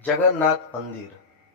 जगन्नाथ मंदिर,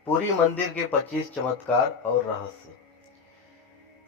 पुरी मंदिर के 25 चमत्कार और रहस्य।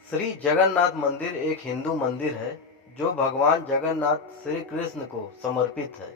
श्री जगन्नाथ मंदिर एक हिंदू मंदिर है जो भगवान जगन्नाथ श्री कृष्ण को समर्पित है।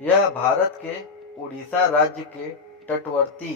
यह भारत के उड़ीसा राज्य के तटवर्ती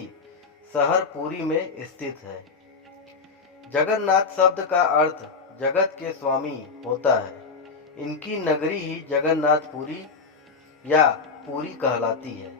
शहर पुरी में स्थित है। जगन्नाथ शब्द का अर्थ जगत के स्वामी होता है। इनकी नगरी ही जगन्नाथपुरी या पुरी कहलाती है।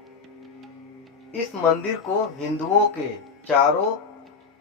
इस मंदिर को हिंदुओं के चारों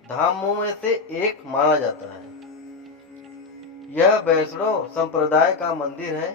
धामों में से एक माना जाता है। यह वैष्णव संप्रदाय का मंदिर है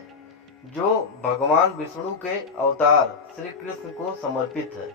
जो भगवान विष्णु के अवतार श्री कृष्ण को समर्पित है।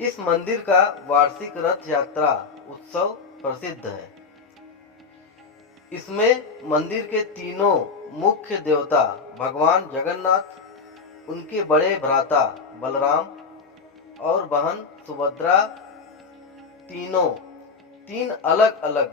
इस मंदिर का वार्षिक रथ यात्रा उत्सव प्रसिद्ध है। इसमें मंदिर के तीनों मुख्य देवता भगवान जगन्नाथ, उनके बड़े भ्राता बलराम और बहन सुभद्रा तीन अलग अलग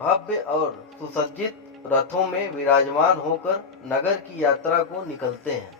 भव्य और सुसज्जित रथों में विराजमान होकर नगर की यात्रा को निकलते हैं।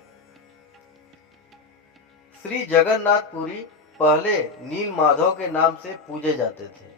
श्री जगन्नाथपुरी पहले नील माधव के नाम से पूजे जाते थे,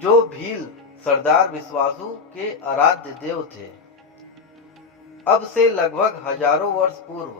जो भील सरदार विश्वासु के आराध्य देव थे। अब से लगभग हजारों वर्ष पूर्व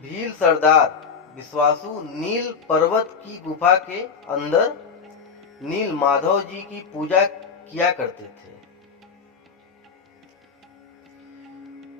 भील सरदार विश्वासु नील पर्वत की गुफा के अंदर नील माधव जी की पूजा किया करते थे।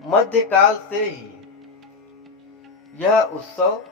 मध्यकाल से ही यह उत्सव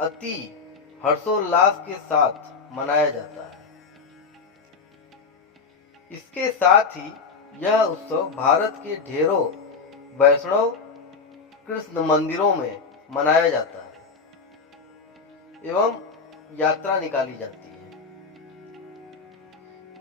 अति हर्षोल्लास के साथ मनाया जाता है। इसके साथ ही यह उत्सव भारत के ढेरों वैष्णव कृष्ण मंदिरों में मनाया जाता है एवं यात्रा निकाली जाती है।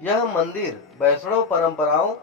यह मंदिर वैष्णव परंपराओं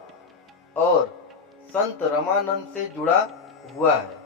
और संत रमानंद से जुड़ा हुआ है।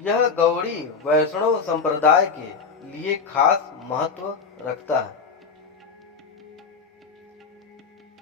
यह गौड़ी वैष्णव संप्रदाय के लिए खास महत्व रखता है।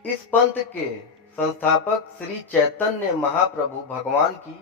इस पंथ के संस्थापक श्री चैतन्य महाप्रभु भगवान की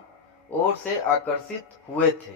ओर से आकर्षित हुए थे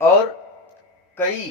और कई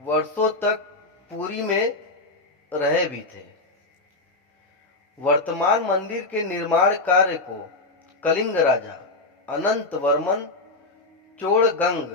वर्षों तक पुरी में रहे भी थे। वर्तमान मंदिर के निर्माण कार्य को कलिंग राजा अनंत वर्मन चोड़गंग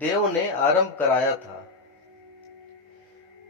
देव ने आरंभ कराया था।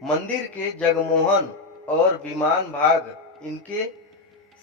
मंदिर के जगमोहन और विमान भाग इनके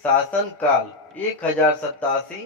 शासन काल 1087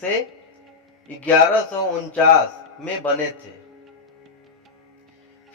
से 1149 में बने थे।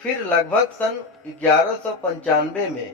फिर लगभग सन 1195 में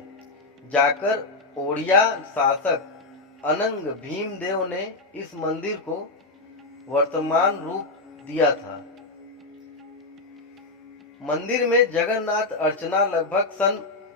जाकर ओडिया शासक अनंग भीमदेव ने इस मंदिर को वर्तमान रूप दिया था। मंदिर में जगन्नाथ अर्चना लगभग सन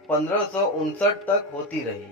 1559 तक होती रही।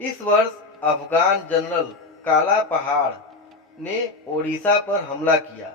इस वर्ष अफगान जनरल काला पहाड़ ने ओडिशा पर हमला किया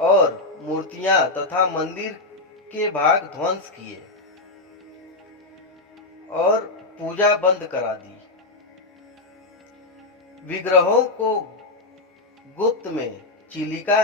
और मूर्तियां तथा मंदिर के भाग ध्वंस किए और पूजा बंद करा दी। विग्रहों को गुप्त में चिलिका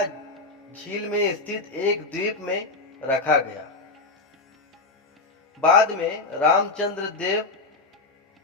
झील में स्थित एक द्वीप में रखा गया। बाद में रामचंद्र देव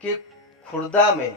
के खुर्दा में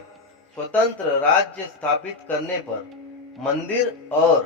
स्वतंत्र राज्य स्थापित करने पर मंदिर और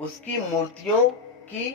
उसकी मूर्तियों की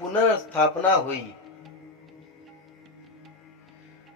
पुनर्स्थापना हुई।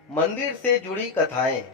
मंदिर से जुड़ी कथाएं।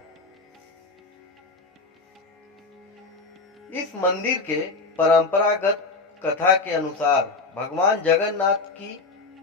इस मंदिर के परंपरागत कथा के अनुसार भगवान जगन्नाथ की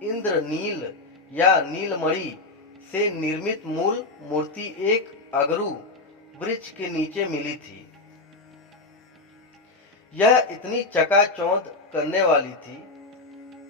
इंद्रनील या नीलमणि से निर्मित मूल मूर्ति एक अगरू वृक्ष के नीचे मिली थी। यह इतनी चकाचौंध करने वाली थी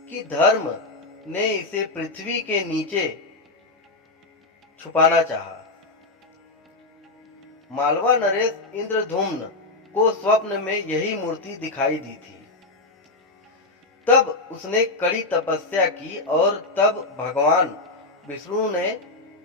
कि धर्म ने इसे पृथ्वी के नीचे छुपाना चाहा। मालवा नरेश इंद्रधुम्न को स्वप्न में यही मूर्ति दिखाई दी थी। तब उसने कड़ी तपस्या की और तब भगवान विष्णु ने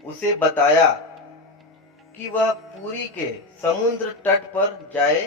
उसे बताया कि वह पुरी के समुद्र तट पर जाए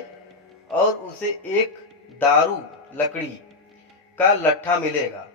और उसे एक दारू लकड़ी का लट्ठा मिलेगा,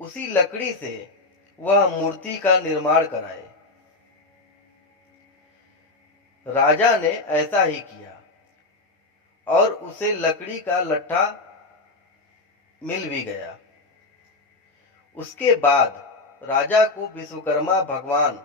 उसी लकड़ी से वह मूर्ति का निर्माण कराए। राजा ने ऐसा ही किया और उसे लकड़ी का लट्ठा मिल भी गया। उसके बाद राजा को विश्वकर्मा भगवान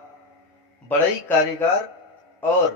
बड़ई कारीगर और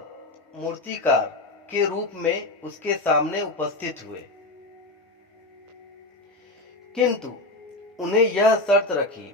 मूर्तिकार के रूप में उसके सामने उपस्थित हुए, किंतु उन्हें यह शर्त रखी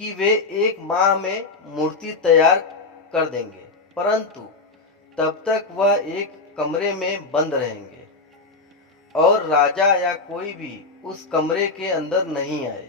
कि वे 1 माह में मूर्ति तैयार कर देंगे, परंतु तब तक वह एक कमरे में बंद रहेंगे और राजा या कोई भी उस कमरे के अंदर नहीं आए।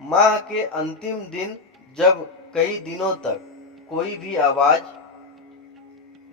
माह के अंतिम दिन जब कई दिनों तक कोई भी आवाज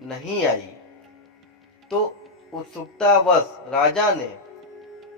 नहीं आई, तो उत्सुकतावश राजा ने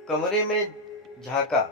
कमरे में झांका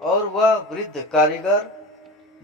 और वह वृद्ध कारीगर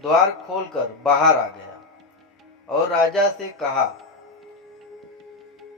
द्वार खोलकर बाहर आ गया और राजा से कहा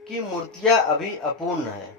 कि मूर्तियां अभी अपूर्ण हैं,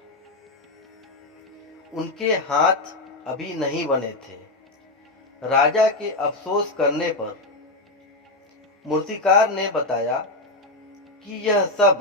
उनके हाथ अभी नहीं बने थे। राजा के अफसोस करने पर मूर्तिकार ने बताया कि यह सब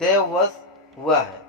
देववश हुआ है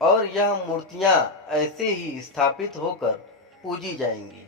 और यह मूर्तियां ऐसे ही स्थापित होकर पूजी जाएंगी।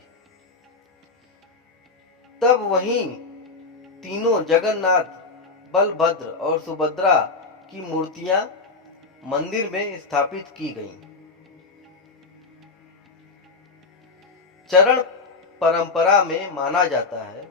तब वहीं तीनों जगन्नाथ, बलभद्र और सुभद्रा की मूर्तियां मंदिर में स्थापित की गईं। चरण परंपरा में माना जाता है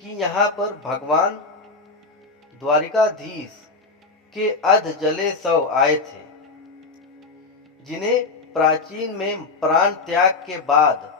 कि यहाँ पर भगवान द्वारिकाधीश के अध जले शव आए थे, जिन्हें प्राचीन में प्राण त्याग के बाद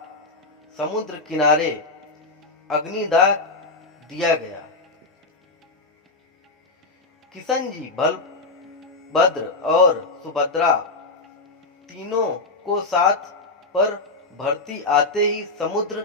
समुद्र किनारे अग्निदाह दिया गया। किशन जी, बलभद्र और सुभद्रा तीनों को साथ पर भर्ती आते ही समुद्र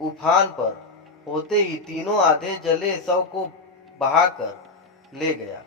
उफान पर होते ही तीनों आधे जले शव को बहाकर ले गया।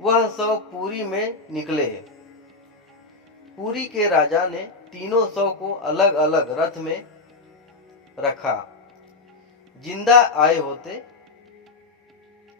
वह शव पुरी में निकले। पुरी के राजा ने तीनों शव को अलग अलग रथ में रखा। जिंदा आए होते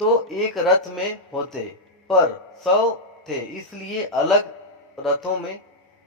तो एक रथ में होते, पर शव थे इसलिए अलग रथों में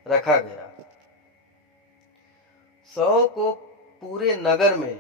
रखा गया। शव को पूरे नगर में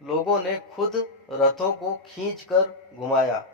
लोगों ने खुद रथों को खींचकर घुमाया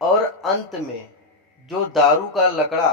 और अंत में जो दारू का लकड़ा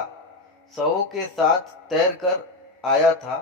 शवों के साथ तैरकर आया था,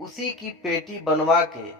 उसी की पेटी बनवा के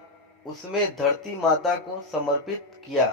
उसमें धरती माता को समर्पित किया।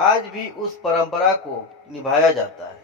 आज भी उस परंपरा को निभाया जाता है,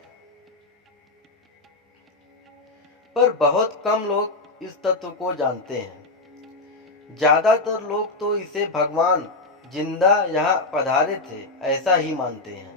पर बहुत कम लोग इस तत्व को जानते हैं। ज्यादातर लोग तो इसे भगवान जिंदा यहाँ पधारे थे ऐसा ही मानते हैं।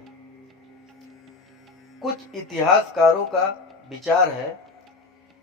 कुछ इतिहासकारों का विचार है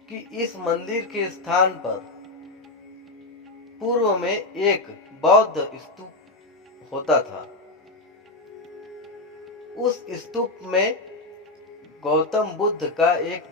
कि इस मंदिर के स्थान पर पूर्व में एक बौद्ध स्तूप होता था। उस स्तूप में गौतम बुद्ध का एक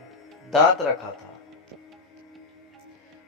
दांत रखा था।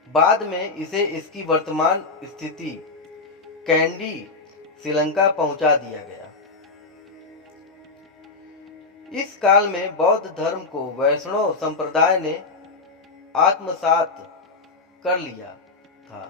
बाद में इसे इसकी वर्तमान स्थिति कैंडी, श्रीलंका पहुंचा दिया गया। इस काल में बौद्ध धर्म को वैष्णव संप्रदाय ने आत्मसात कर लिया था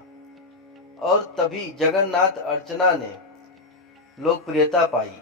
और तभी जगन्नाथ अर्चना ने लोकप्रियता पाई।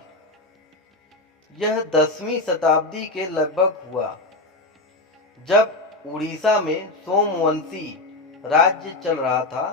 यह 10वीं शताब्दी के लगभग हुआ, जब उड़ीसा में सोमवंशी राज्य चल रहा था।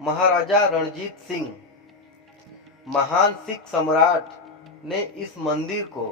महाराजा रणजीत सिंह, महान सिख सम्राट, ने इस मंदिर को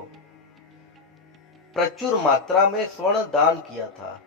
प्रचुर मात्रा में स्वर्ण दान किया था,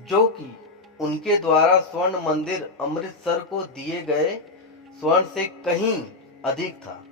जो कि उनके द्वारा स्वर्ण मंदिर अमृतसर को दिए गए स्वर्ण से कहीं अधिक था।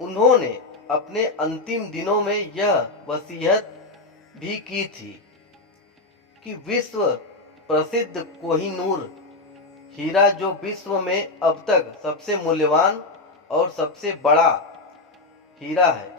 उन्होंने अपने अंतिम दिनों में यह वसीयत भी की थी कि विश्व प्रसिद्ध कोहिनूर हीरा, जो विश्व में अब तक सबसे मूल्यवान और सबसे बड़ा हीरा है,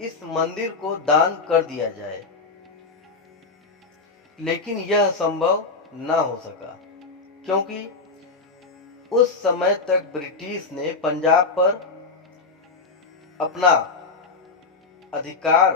इस मंदिर को दान कर दिया जाए। लेकिन यह संभव न हो सका, क्योंकि उस समय तक ब्रिटिश ने पंजाब पर अपना अधिकार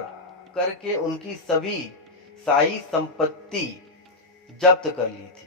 करके उनकी सभी शाही संपत्ति जब्त कर ली थी,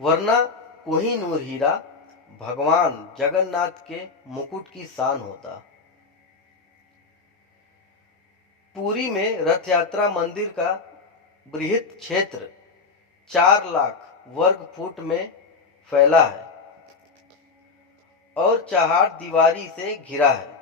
वरना कोहिनूर हीरा भगवान जगन्नाथ के मुकुट की शान होता। पुरी में रथ यात्रा मंदिर का बृहत क्षेत्र 4 लाख वर्ग फुट में फैला है और चहार दीवारी से घिरा है।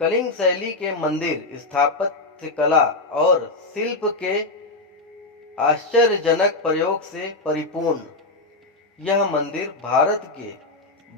कलिंग शैली के मंदिर स्थापत्य कला और शिल्प के आश्चर्यजनक प्रयोग से परिपूर्ण यह मंदिर भारत के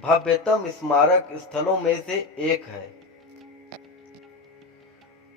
भव्यतम स्मारक स्थलों में से एक है।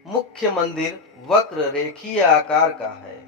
मुख्य मंदिर वक्र रेखीय आकार का है,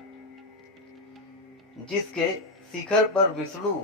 जिसके शिखर पर विष्णु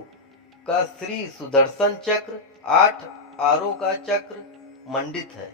का श्री सुदर्शन चक्र 8 आरों का चक्र मंडित है।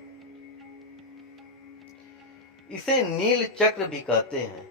इसे नील चक्र भी कहते हैं।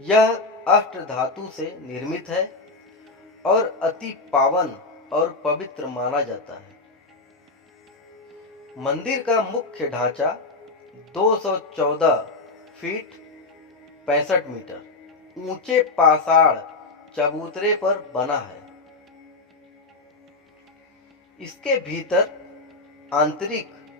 यह अष्ट धातु से निर्मित है और अति पावन और पवित्र माना जाता है। मंदिर का मुख्य ढांचा 214 फीट 65 मीटर ऊंचे पाषाण चबूतरे पर बना है। इसके भीतर आंतरिक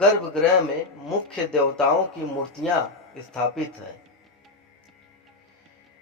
गर्भगृह में मुख्य देवताओं की मूर्तियां स्थापित हैं।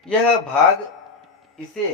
यह भाग इसे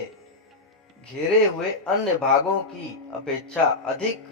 घेरे हुए अन्य भागों की अपेक्षा अधिक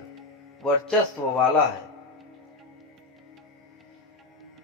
वर्चस्व वाला है।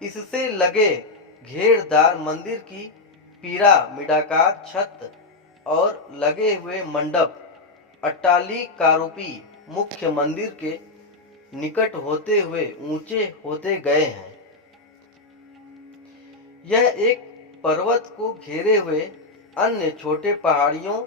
इससे लगे घेरदार मंदिर की पिरामिडाकार छत और लगे हुए मंडप अट्टालिकारूपी मुख्य मंदिर के निकट होते हुए ऊंचे होते गए हैं। यह एक पर्वत को घेरे हुए अन्य छोटे पहाड़ियों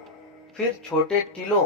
फिर छोटे टीलों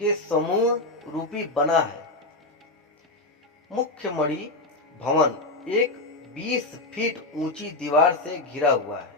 के समूह रूपी बना है। मुख्य मणि भवन एक 20 फीट ऊंची दीवार से घिरा हुआ है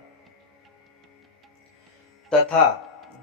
तथा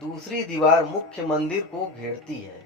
दूसरी दीवार मुख्य मंदिर को घेरती है।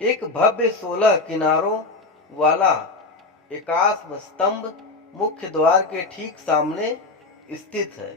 एक भव्य 16 किनारों वाला एकाश्म स्तंभ मुख्य द्वार के ठीक सामने स्थित है।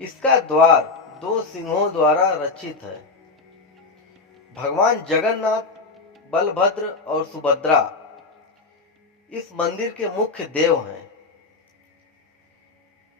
इसका द्वार 2 सिंहों द्वारा रक्षित है। भगवान जगन्नाथ, बलभद्र और सुभद्रा इस मंदिर के मुख्य देव हैं।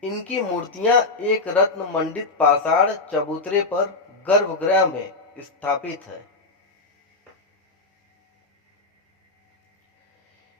इनकी मूर्तियां एक रत्न मंडित पाषाण चबूतरे पर गर्भगृह में स्थापित है।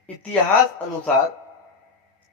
इतिहास अनुसार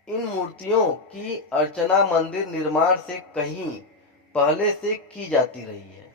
इन मूर्तियों की अर्चना मंदिर निर्माण से कहीं पहले से की जाती रही है।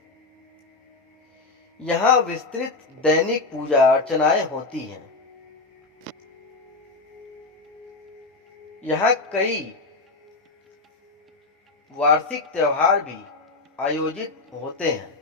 यहाँ विस्तृत दैनिक पूजा अर्चनाएं होती हैं। यहाँ कई वार्षिक त्योहार भी आयोजित होते हैं,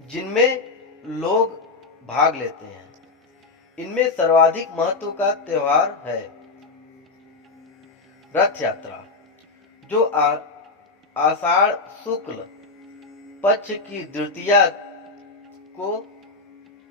जिनमें लोग भाग लेते हैं। इनमें सर्वाधिक महत्व का त्योहार है रथ यात्रा, जो आषाढ़ शुक्ल पक्ष की द्वितीया को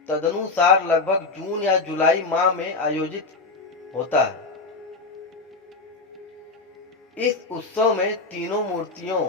तदनुसार लगभग जून या जुलाई माह में आयोजित होता है। इस उत्सव में तीनों मूर्तियों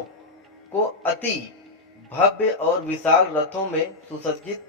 को अति भव्य और विशाल रथों में सुसज्जित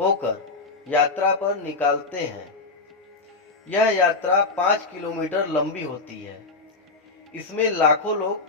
होकर यात्रा पर निकालते हैं। यह यात्रा 5 किलोमीटर लंबी होती है। इसमें लाखों लोग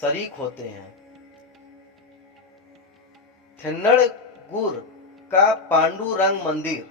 शरीक होते हैं। थेन्नड़गुर का पांडुरंग मंदिर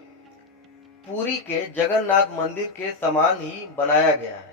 पुरी के जगन्नाथ मंदिर के समान ही बनाया गया है।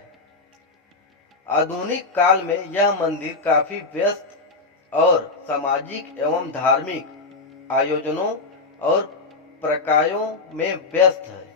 आधुनिक काल में यह मंदिर काफी व्यस्त और सामाजिक एवं धार्मिक आयोजनों और प्रकारों में व्यस्त है।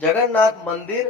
जगन्नाथ मंदिर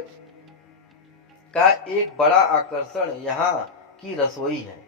का एक बड़ा आकर्षण यहाँ की रसोई है।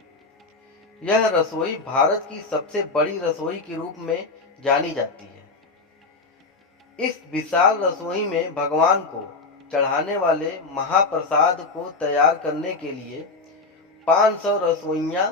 यह रसोई भारत की सबसे बड़ी रसोई के रूप में जानी जाती है। इस विशाल रसोई में भगवान को चढ़ाने वाले महाप्रसाद को तैयार करने के लिए 500 रसोइया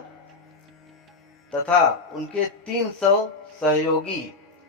तथा उनके 300 सहयोगी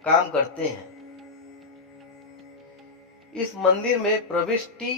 काम करते हैं। इस मंदिर में प्रविष्टि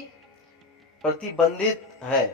प्रतिबंधित है।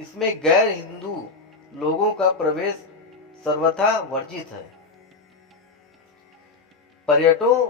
इसमें गैर हिंदू लोगों का प्रवेश सर्वथा वर्जित है। पर्यटकों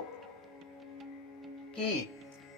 की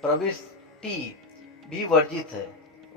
प्रविष्टि भी वर्जित है।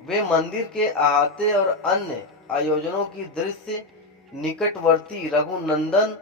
वे मंदिर के अहाते और अन्य आयोजनों की दृश्य निकटवर्ती रघुनंदन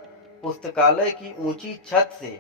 पुस्तकालय की ऊंची छत से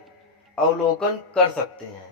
अवलोकन कर सकते हैं।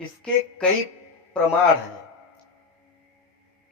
इसके कई प्रमाण हैं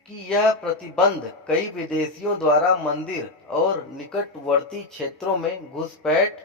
कि यह प्रतिबंध कई विदेशियों द्वारा मंदिर और निकटवर्ती क्षेत्रों में घुसपैठ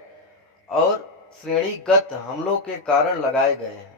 और श्रेणीगत हमलों के कारण लगाए गए हैं।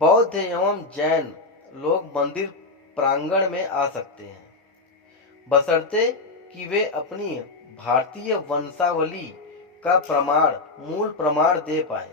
बौद्ध एवं जैन लोग मंदिर प्रांगण में आ सकते हैं, बशर्ते कि वे अपनी भारतीय वंशावली का मूल प्रमाण दे पाए।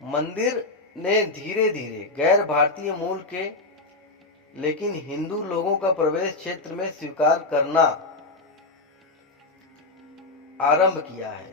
मंदिर ने धीरे धीरे गैर भारतीय मूल के लेकिन हिंदू लोगों का प्रवेश क्षेत्र में स्वीकार करना आरंभ किया है।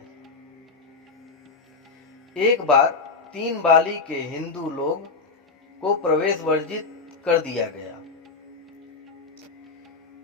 एक बार 3 बाली के हिंदू लोग को प्रवेश वर्जित कर दिया गया,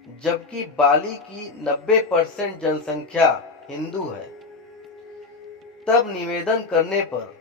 जबकि बाली की 90% जनसंख्या हिंदू है। तब निवेदन करने पर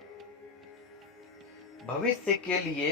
भविष्य के लिए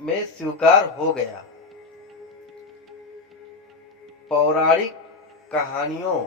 में स्वीकार हो गया। पौराणिक कहानियों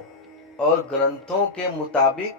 और ग्रंथों के मुताबिक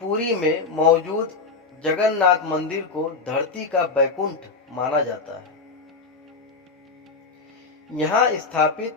पुरी में मौजूद जगन्नाथ मंदिर को धरती का बैकुंठ माना जाता है। यहाँ स्थापित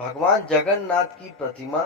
भगवान जगन्नाथ की प्रतिमा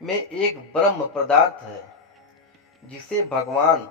में एक ब्रह्म पदार्थ है, जिसे भगवान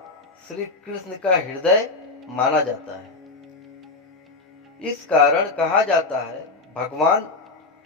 श्री कृष्ण का हृदय माना जाता है। इस कारण कहा जाता है भगवान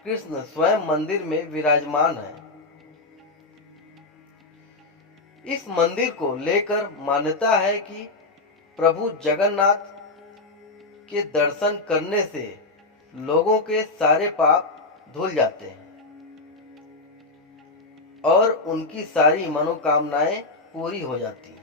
कृष्ण स्वयं मंदिर में विराजमान है। इस मंदिर को लेकर मान्यता है कि प्रभु जगन्नाथ के दर्शन करने से लोगों के सारे पाप धुल जाते हैं और उनकी सारी मनोकामनाएं पूरी हो जाती हैं।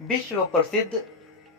विश्व प्रसिद्ध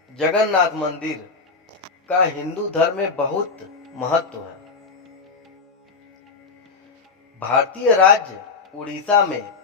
जगन्नाथ मंदिर का हिंदू धर्म में बहुत महत्व है। भारतीय राज्य उड़ीसा में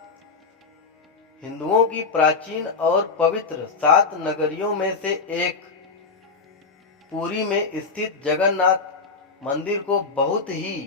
हिंदुओं की प्राचीन और पवित्र 7 नगरियों में से एक पुरी में स्थित जगन्नाथ मंदिर को बहुत ही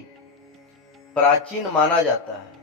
प्राचीन माना जाता है।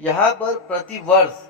यहाँ पर प्रतिवर्ष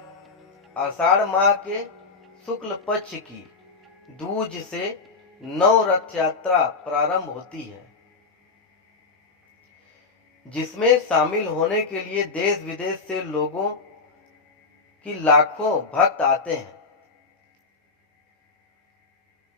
आषाढ़ माह के शुक्ल पक्ष की दूज से नव रथ यात्रा प्रारंभ होती है, जिसमें शामिल होने के लिए देश विदेश से लोगों की लाखों भक्त आते हैं।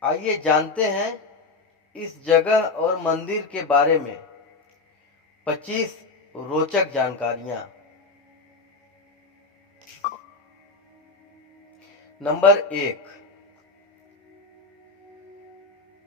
आइए जानते हैं इस जगह और मंदिर के बारे में 25 रोचक जानकारियां। नंबर 1,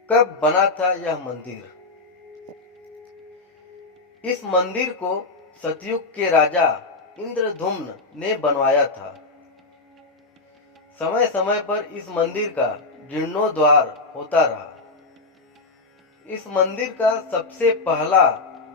कब बना था यह मंदिर? इस मंदिर को सतयुग के राजा इंद्रद्युम्न ने बनवाया था। समय समय पर इस मंदिर का जीर्णोद्धार होता रहा। इस मंदिर का सबसे पहला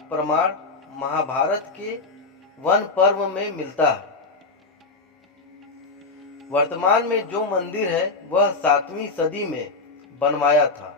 प्रमाण महाभारत के वन पर्व में मिलता है। वर्तमान में जो मंदिर है वह 7वीं सदी में बनवाया था।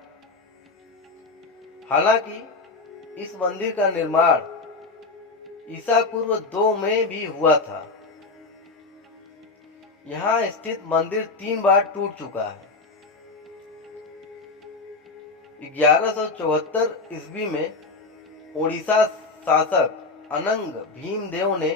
हालांकि इस मंदिर का निर्माण ईसा पूर्व 2 में भी हुआ था। यहाँ स्थित मंदिर 3 बार टूट चुका है। 1174 ईस्वी में ओडिशा शासक अनंग भीमदेव ने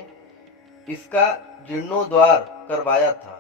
इसका जीर्णोद्धार करवाया था।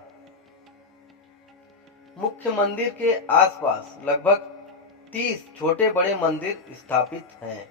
मुख्य मंदिर के आसपास लगभग 30 छोटे बड़े मंदिर स्थापित हैं।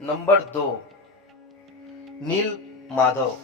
नंबर 2, नील माधव।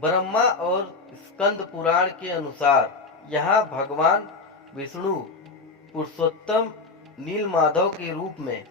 ब्रह्मा और स्कंद पुराण के अनुसार यहाँ भगवान विष्णु पुरुषोत्तम नील माधव के रूप में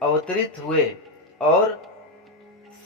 अवतरित हुए और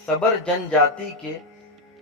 सबर जनजाति के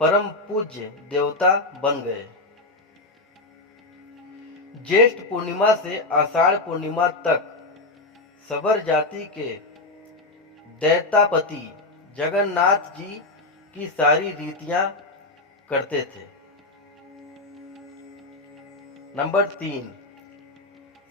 परम पूज्य देवता बन गए। ज्येष्ठ पूर्णिमा से आषाढ़ पूर्णिमा तक सबर जाति के दैतापति जगन्नाथ जी की सारी रीतियां करते थे। नंबर 3,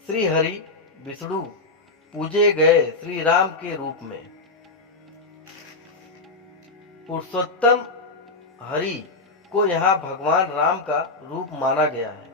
श्री हरि विष्णु पूजे गए श्री राम के रूप में। पुरुषोत्तम हरि को यहाँ भगवान राम का रूप माना गया है।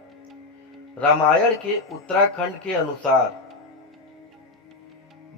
रामायण के उत्तराखंड के अनुसार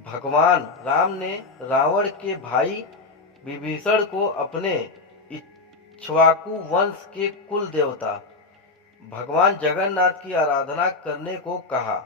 भगवान राम ने रावण के भाई विभीषण को अपने इक्ष्वाकु वंश के कुल देवता भगवान जगन्नाथ की आराधना करने को कहा।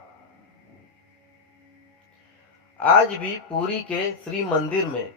आज भी पुरी के श्री मंदिर में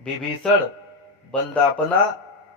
विभीषण वंदापना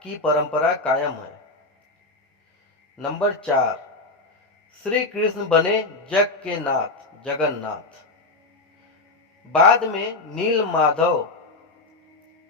की परंपरा कायम है। नंबर 4, श्री कृष्ण बने जग के नाथ जगन्नाथ। बाद में नील माधव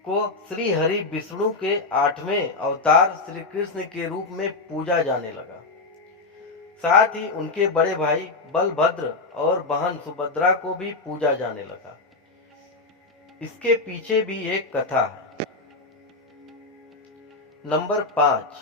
को श्री हरि विष्णु के 8वें अवतार श्री कृष्ण के रूप में पूजा जाने लगा। साथ ही उनके बड़े भाई बलभद्र और बहन सुभद्रा को भी पूजा जाने लगा। इसके पीछे भी एक कथा है। नंबर 5,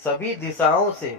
सभी दिशाओं से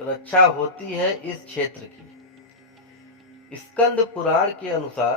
रक्षा होती है इस क्षेत्र की। स्कंद पुराण के अनुसार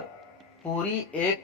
पुरी एक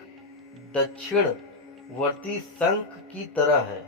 दक्षिणवर्ती शंख की तरह है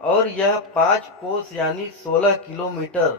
और यह 5 कोस यानी 16 किलोमीटर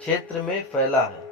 क्षेत्र में फैला है।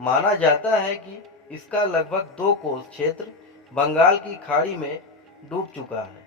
माना जाता है कि इसका लगभग 2 कोस क्षेत्र बंगाल की खाड़ी में डूब चुका है।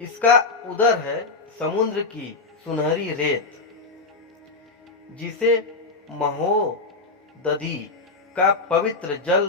इसका उदर है समुद्र की सुनहरी रेत, जिसे महोदधि का पवित्र जल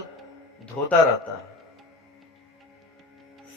धोता रहता है।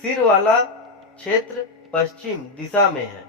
सिर वाला क्षेत्र पश्चिम दिशा में है,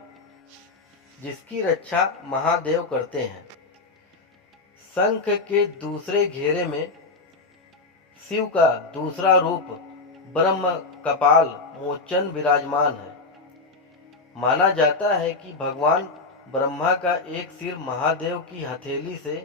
जिसकी रक्षा महादेव करते हैं। शंख के दूसरे घेरे में शिव का दूसरा रूप ब्रह्म कपाल मोचन विराजमान है। माना जाता है कि भगवान ब्रह्मा का एक सिर महादेव की हथेली से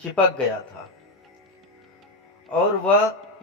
चिपक गया था और वह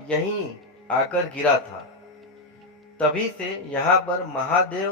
यहीं आकर गिरा था। तभी से यहाँ पर महादेव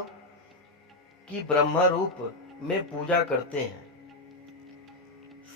की ब्रह्म रूप में पूजा करते हैं।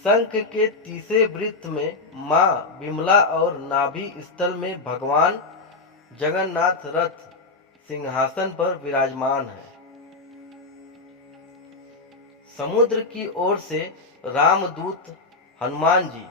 शंख के तीसरे वृत्त में मां विमला और नाभि स्थल में भगवान जगन्नाथ रथ सिंहासन पर विराजमान है। समुद्र की ओर से रामदूत हनुमान जी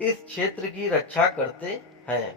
इस क्षेत्र की रक्षा करते हैं।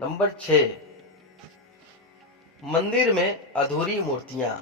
नंबर 6, मंदिर में अधूरी मूर्तियां।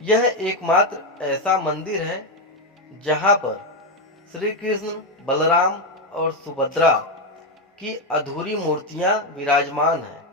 यह एकमात्र ऐसा मंदिर है जहां पर श्री कृष्ण, बलराम और सुभद्रा की अधूरी मूर्तियां विराजमान हैं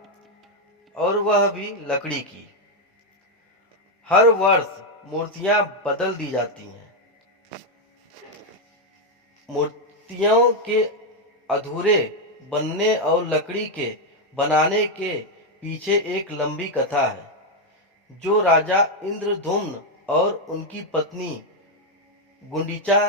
और वह भी लकड़ी की। हर वर्ष मूर्तियां बदल दी जाती हैं। मूर्तियों के अधूरे बनने और लकड़ी के बनाने के पीछे एक लंबी कथा है, जो राजा इंद्रधुम्न और उनकी पत्नी गुंडीचा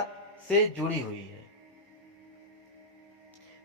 से जुड़ी हुई है।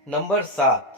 नंबर 7,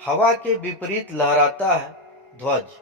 हवा के विपरीत लहराता है ध्वज।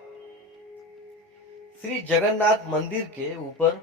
श्री जगन्नाथ मंदिर के ऊपर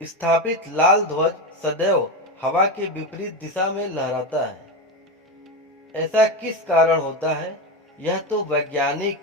स्थापित लाल ध्वज सदैव हवा के विपरीत दिशा में लहराता है। ऐसा किस कारण होता है, यह तो वैज्ञानिक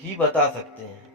ही बता सकते हैं,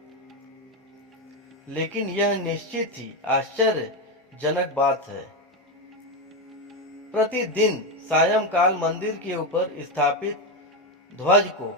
लेकिन यह निश्चित ही आश्चर्यजनक बात है। प्रतिदिन सायंकाल मंदिर के ऊपर स्थापित ध्वज को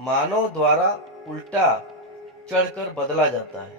मानव द्वारा उल्टा चढ़कर बदला जाता है।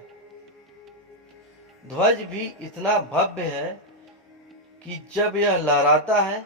ध्वज भी इतना भव्य है कि जब यह लहराता है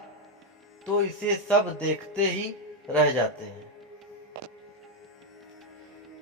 तो इसे सब देखते ही रह जाते हैं।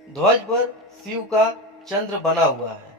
ध्वज पर शिव का चंद्र बना हुआ है।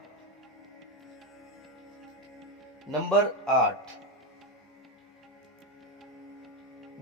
नंबर 8,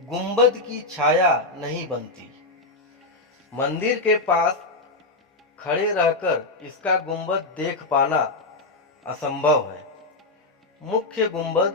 गुंबद की छाया नहीं बनती। मंदिर के पास खड़े रहकर इसका गुंबद देख पाना असंभव है। मुख्य गुंबद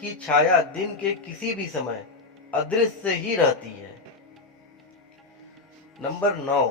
की छाया दिन के किसी भी समय अदृश्य ही रहती है। नंबर 9,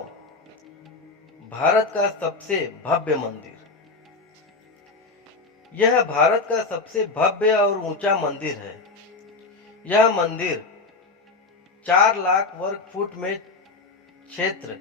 भारत का सबसे भव्य मंदिर। यह भारत का सबसे भव्य और ऊंचा मंदिर है। यह मंदिर 4 लाख वर्ग फुट में क्षेत्र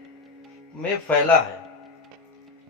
में फैला है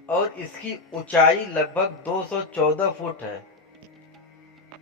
और इसकी ऊंचाई लगभग 214 फुट है।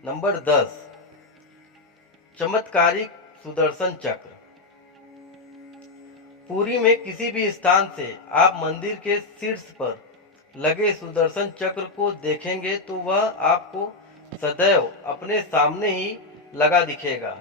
नंबर 10, चमत्कारिक सुदर्शन चक्र। पुरी में किसी भी स्थान से आप मंदिर के शीर्ष पर लगे सुदर्शन चक्र को देखेंगे तो वह आपको सदैव अपने सामने ही लगा दिखेगा।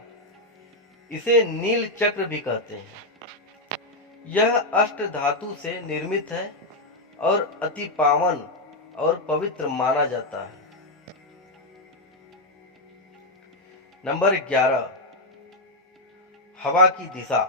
इसे नील चक्र भी कहते हैं। यह अष्ट धातु से निर्मित है और अति पावन और पवित्र माना जाता है। नंबर 11, हवा की दिशा।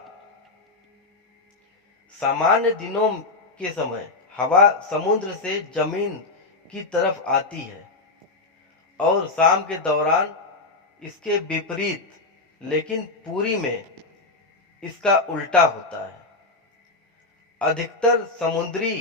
सामान्य दिनों के समय हवा समुद्र से जमीन की तरफ आती है और शाम के दौरान इसके विपरीत, लेकिन पुरी में इसका उल्टा होता है। अधिकतर समुद्री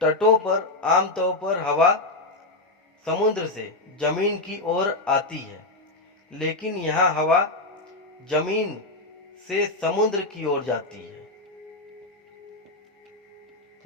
तटों पर आमतौर पर हवा समुद्र से जमीन की ओर आती है, लेकिन यहाँ हवा जमीन से समुद्र की ओर जाती है।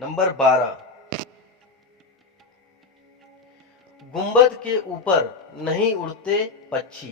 नंबर 12, गुंबद के ऊपर नहीं उड़ते पक्षी।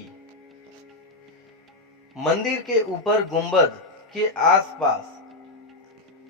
मंदिर के ऊपर गुंबद के आसपास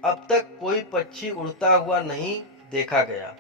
अब तक कोई पक्षी उड़ता हुआ नहीं देखा गया।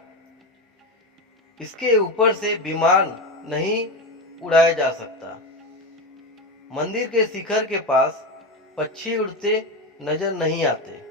इसके ऊपर से विमान नहीं उड़ाया जा सकता। मंदिर के शिखर के पास पक्षी उड़ते नजर नहीं आते,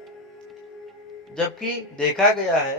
जबकि देखा गया है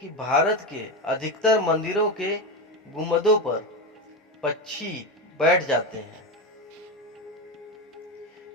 कि भारत के अधिकतर मंदिरों के गुंबदों पर पक्षी बैठ जाते हैं।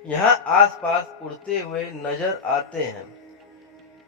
यहाँ आसपास उड़ते हुए नजर आते हैं।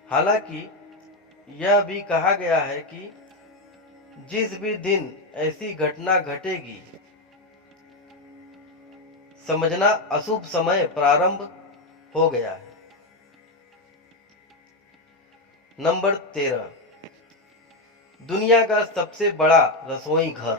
हालांकि यह भी कहा गया है कि जिस भी दिन ऐसी घटना घटेगी, समझना अशुभ समय प्रारंभ हो गया है। नंबर 13, दुनिया का सबसे बड़ा रसोई घर।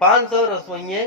500 रसोइये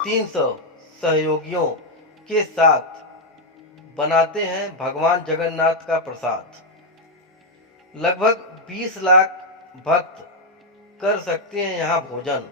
300 सहयोगियों के साथ बनाते हैं भगवान जगन्नाथ का प्रसाद। लगभग 20 लाख भक्त कर सकते हैं यहाँ भोजन।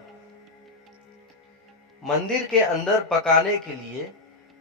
मंदिर के अंदर पकाने के लिए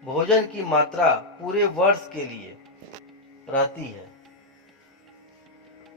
भोजन की मात्रा पूरे वर्ष के लिए रहती है।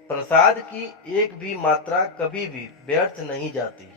प्रसाद की एक भी मात्रा कभी भी व्यर्थ नहीं जाती।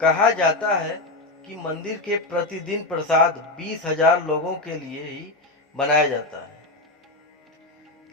कहा जाता है कि मंदिर के प्रतिदिन प्रसाद 20,000 लोगों के लिए ही बनाया जाता है,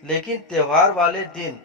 लेकिन त्योहार वाले दिन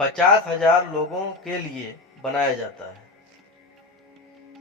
50,000 लोगों के लिए बनाया जाता है।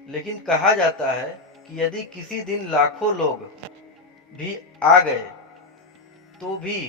लेकिन कहा जाता है कि यदि किसी दिन लाखों लोग भी आ गए तो भी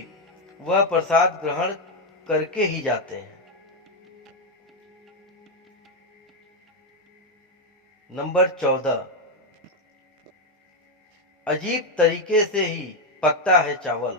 वह प्रसाद ग्रहण करके ही जाते हैं। नंबर 14, अजीब तरीके से ही पकता है चावल।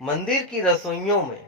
मंदिर की रसोइयों में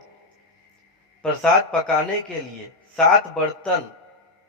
प्रसाद पकाने के लिए 7 बर्तन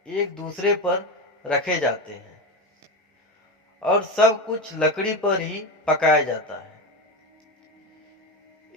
एक दूसरे पर रखे जाते हैं और सब कुछ लकड़ी पर ही पकाया जाता है।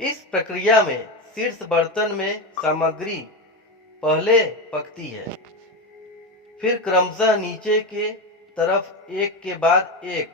इस प्रक्रिया में शीर्ष बर्तन में सामग्री पहले पकती है, फिर क्रमशः नीचे के तरफ एक के बाद एक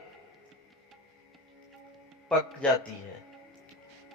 पक जाती है,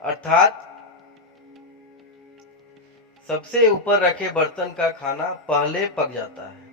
अर्थात सबसे ऊपर रखे बर्तन का खाना पहले पक जाता है।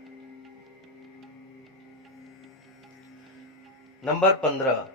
नंबर 15,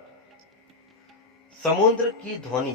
समुद्र की ध्वनि।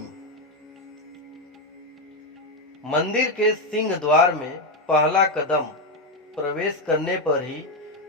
मंदिर के सिंह द्वार में पहला कदम प्रवेश करने पर ही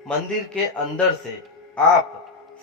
मंदिर के अंदर से आप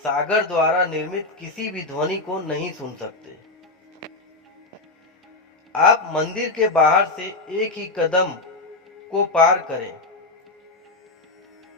सागर द्वारा निर्मित किसी भी ध्वनि को नहीं सुन सकते। आप मंदिर के बाहर से एक ही कदम को पार करें,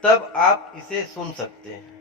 तब आप इसे सुन सकते हैं।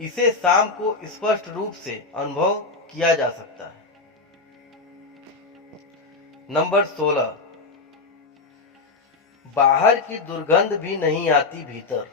इसे शाम को स्पष्ट रूप से अनुभव किया जा सकता है। नंबर 16, बाहर की दुर्गंध भी नहीं आती भीतर।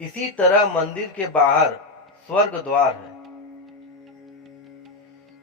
इसी तरह मंदिर के बाहर स्वर्ग द्वार है।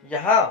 यहाँ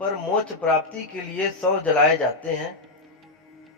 पर मोक्ष प्राप्ति के लिए शव जलाए जाते हैं,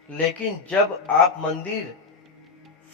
लेकिन जब आप मंदिर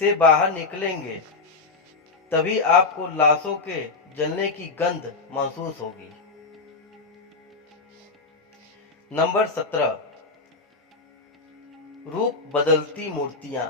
से बाहर निकलेंगे तभी आपको लाशों के जलने की गंध महसूस होगी। नंबर 17, रूप बदलती मूर्तियां।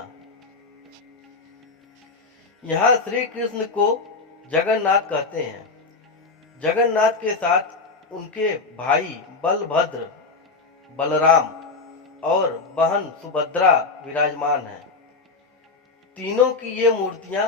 यहाँ श्री कृष्ण को जगन्नाथ कहते हैं। जगन्नाथ के साथ उनके भाई बलभद्र, बलराम और बहन सुभद्रा विराजमान हैं। तीनों की ये मूर्तियां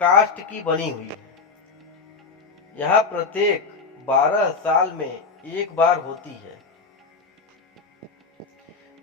काष्ठ की बनी हुई हैं। यहाँ प्रत्येक 12 साल में एक बार होती है।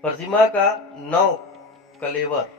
प्रतिमा का 9 कलेवर।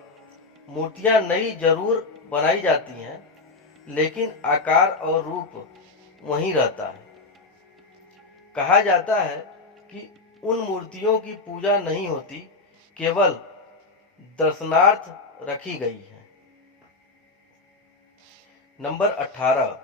मूर्तियां नई जरूर बनाई जाती हैं, लेकिन आकार और रूप वहीं रहता है। कहा जाता है कि उन मूर्तियों की पूजा नहीं होती, केवल दर्शनार्थ रखी गई है। नंबर 18,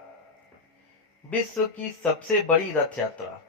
विश्व की सबसे बड़ी रथ यात्रा।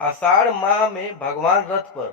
आषाढ़ माह में भगवान रथ पर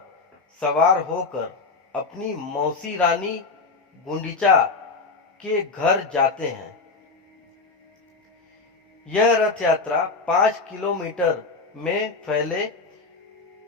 सवार होकर अपनी मौसी रानी गुंडीचा के घर जाते हैं। यह रथ यात्रा 5 किलोमीटर में फैले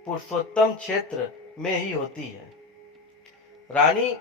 पुरुषोत्तम क्षेत्र में ही होती है। रानी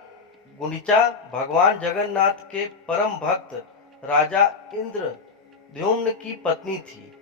गुंडीचा भगवान जगन्नाथ के परम भक्त राजा इंद्रद्युम्न की पत्नी थी,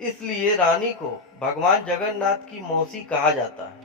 इसलिए रानी को भगवान जगन्नाथ की मौसी कहा जाता है।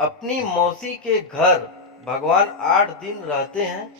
अपनी मौसी के घर भगवान 8 दिन रहते हैं।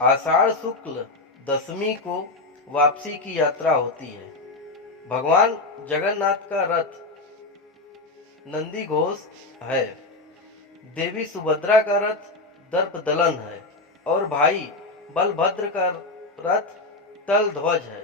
आषाढ़ शुक्ल दशमी को वापसी की यात्रा होती है। भगवान जगन्नाथ का रथ नंदी घोष है, देवी सुभद्रा का रथ दर्पदलन है और भाई बलभद्र का रथ तल ध्वज है।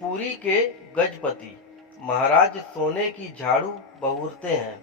पुरी के गजपति महाराज सोने की झाड़ू बहुरते हैं,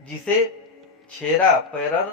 जिसे छेरा पैरर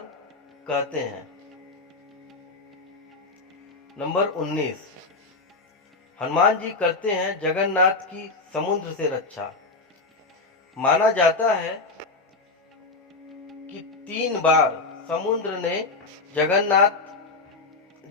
कहते हैं। नंबर 19, हनुमान जी करते हैं जगन्नाथ की समुद्र से रक्षा। माना जाता है कि 3 बार समुद्र ने जगन्नाथ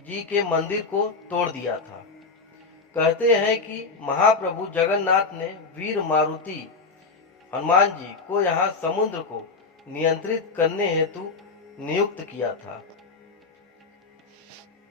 जी के मंदिर को तोड़ दिया था। कहते हैं कि महाप्रभु जगन्नाथ ने वीर मारुति हनुमान जी को यहाँ समुद्र को नियंत्रित करने हेतु नियुक्त किया था,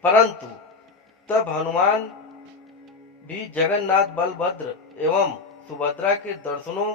परंतु तब हनुमान भी जगन्नाथ, बलभद्र एवं सुभद्रा के दर्शनों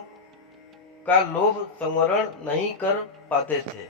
का लोभ संवरण नहीं कर पाते थे।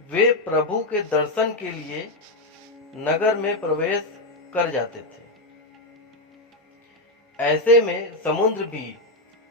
वे प्रभु के दर्शन के लिए नगर में प्रवेश कर जाते थे। ऐसे में समुद्र भी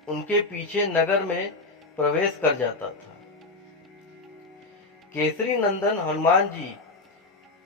उनके पीछे नगर में प्रवेश कर जाता था। केसरी नंदन हनुमान जी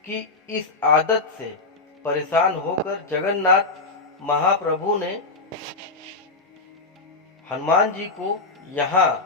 की इस आदत से परेशान होकर जगन्नाथ महाप्रभु ने हनुमान जी को यहाँ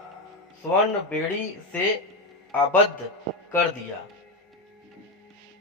स्वर्ण बेड़ी से आबद्ध कर दिया।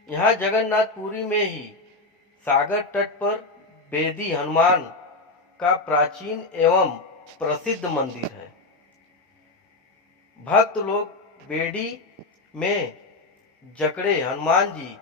यहाँ जगन्नाथपुरी में ही सागर तट पर बेदी हनुमान का प्राचीन एवं प्रसिद्ध मंदिर है। भक्त लोग बेड़ी में जकड़े हनुमान जी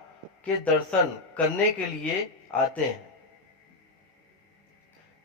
के दर्शन करने के लिए आते हैं।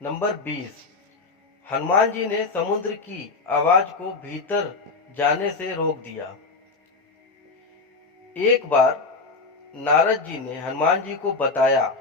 नंबर 20, हनुमान जी ने समुद्र की आवाज को भीतर जाने से रोक दिया। एक बार नारद जी ने हनुमान जी को बताया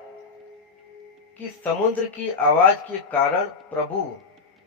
कि समुद्र की आवाज के कारण प्रभु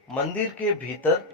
मंदिर के भीतर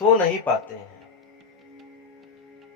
सो नहीं पाते हैं।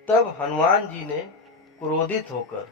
तब हनुमान जी ने क्रोधित होकर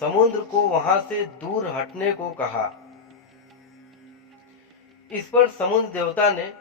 समुद्र को वहां से दूर हटने को कहा। इस पर समुद्र देवता ने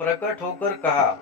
प्रकट होकर कहा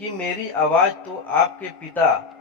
कि मेरी आवाज तो आपके पिता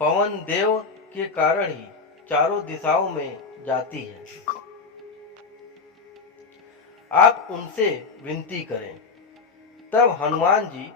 पवन देव के कारण ही चारों दिशाओं में जाती है। आप उनसे विनती करें। तब हनुमान जी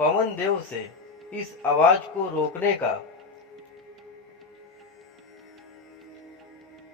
पवन देव से इस आवाज को रोकने का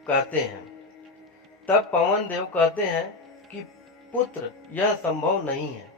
कहते हैं। तब पवन देव कहते हैं कि पुत्र, यह संभव नहीं है,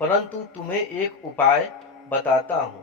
परंतु तुम्हें एक उपाय बताता हूं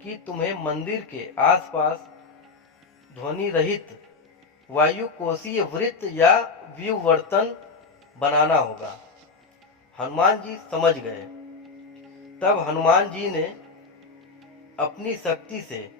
कि तुम्हें मंदिर के आसपास ध्वनि रहित वायु कोशीय वृत्त या व्यूवर्तन बनाना होगा। हनुमान जी समझ गए। तब हनुमान जी ने अपनी शक्ति से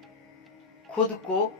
खुद को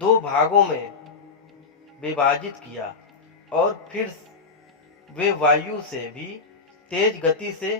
2 भागों में विभाजित किया और फिर वे वायु से भी तेज गति से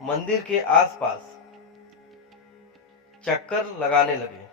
मंदिर के आसपास चक्कर लगाने लगे।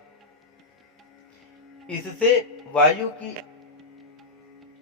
इससे वायु की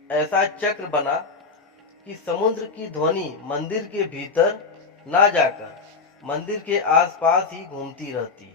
ऐसा चक्र बना कि समुद्र की ध्वनि मंदिर के भीतर ना जाकर मंदिर के आसपास ही घूमती रहती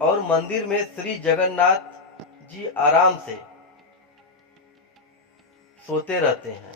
और मंदिर में श्री जगन्नाथ जी आराम से सोते रहते हैं।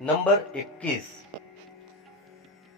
नंबर 21,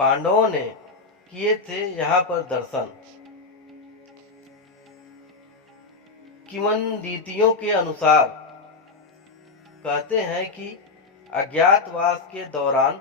पांडवों ने किए थे यहाँ पर दर्शन। किंवदंतियों के अनुसार कहते हैं कि अज्ञातवास के दौरान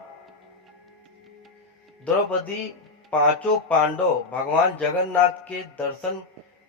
द्रौपदी 5 पांडव भगवान जगन्नाथ के दर्शन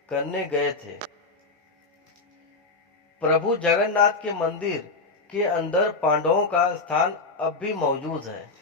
करने गए थे। प्रभु जगन्नाथ के मंदिर के अंदर पांडवों का स्थान अब भी मौजूद है।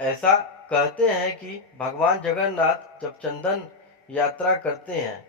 ऐसा कहते हैं कि भगवान जगन्नाथ जब चंदन यात्रा करते हैं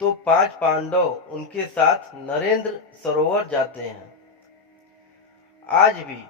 तो 5 पांडव उनके साथ नरेंद्र सरोवर जाते हैं। आज भी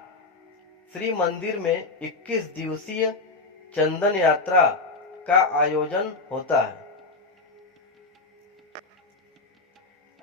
श्री मंदिर में 21 दिवसीय चंदन यात्रा का आयोजन होता है।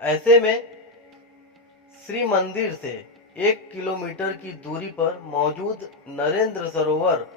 ऐसे में श्री मंदिर से 1 किलोमीटर की दूरी पर मौजूद नरेंद्र सरोवर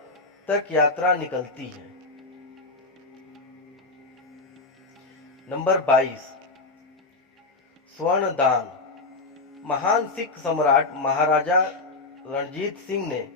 तक यात्रा निकलती है। नंबर 22, स्वर्ण दान। महान सिख सम्राट महाराजा रणजीत सिंह ने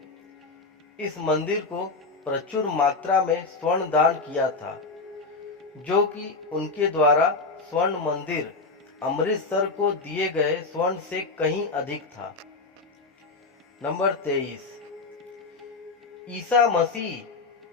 इस मंदिर को प्रचुर मात्रा में स्वर्ण दान किया था, जो कि उनके द्वारा स्वर्ण मंदिर अमृतसर को दिए गए स्वर्ण से कहीं अधिक था। नंबर 23, ईसा मसीह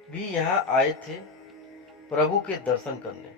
भी यहाँ आए थे प्रभु के दर्शन करने।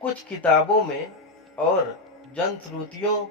कुछ किताबों में और जनश्रुतियों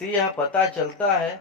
से यह पता चलता है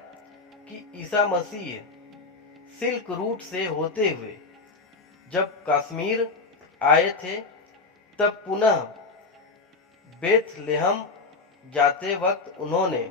कि ईसा मसीह सिल्क रूट से होते हुए जब कश्मीर आए थे तब पुनः बेथलेहम जाते वक्त उन्होंने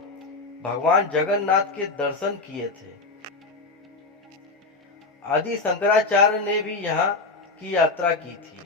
भगवान जगन्नाथ के दर्शन किए थे। आदि शंकराचार्य ने भी यहाँ की यात्रा की थी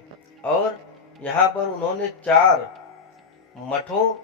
और यहाँ पर उन्होंने 4 मठों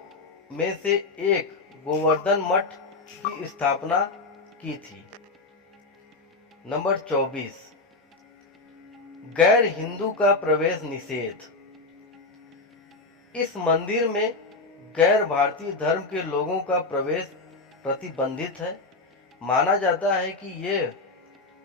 में से एक गोवर्धन मठ की स्थापना 24, गैर हिंदू का प्रवेश निषेध। इस मंदिर में गैर भारतीय धर्म के लोगों का प्रवेश प्रतिबंधित है। माना जाता है कि यह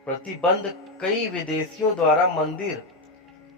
प्रतिबंध कई विदेशियों द्वारा मंदिर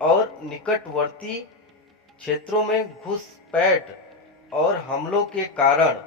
और निकटवर्ती क्षेत्रों में घुसपैठ और हमलों के कारण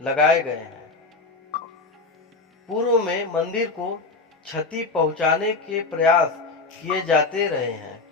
लगाए गए हैं। पूर्व में मंदिर को क्षति पहुंचाने के प्रयास किए जाते रहे हैं।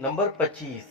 नंबर 25,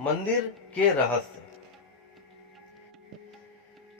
मंदिर के रहस्य।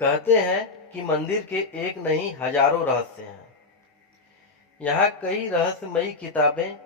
कहते हैं कि मंदिर के एक नहीं हजारों रहस्य हैं। यहाँ कई रहस्यमयी किताबें,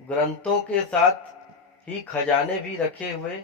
ग्रंथों के साथ ही खजाने भी रखे हुए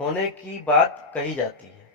होने की बात कही जाती है।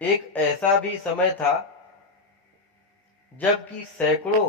एक ऐसा भी समय था जबकि सैकड़ों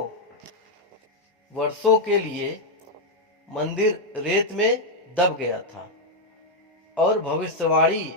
वर्षों के लिए मंदिर रेत में दब गया था और भविष्यवाणी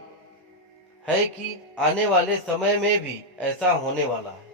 है कि आने वाले समय में भी ऐसा होने वाला है।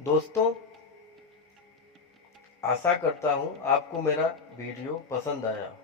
दोस्तों, आशा करता हूं आपको मेरा वीडियो पसंद आया।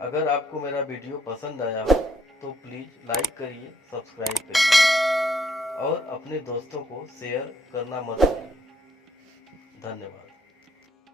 अगर आपको मेरा वीडियो पसंद आया हो तो प्लीज़ लाइक करिए, सब्सक्राइब करिए और अपने दोस्तों को शेयर करना मत भूलिए। धन्यवाद।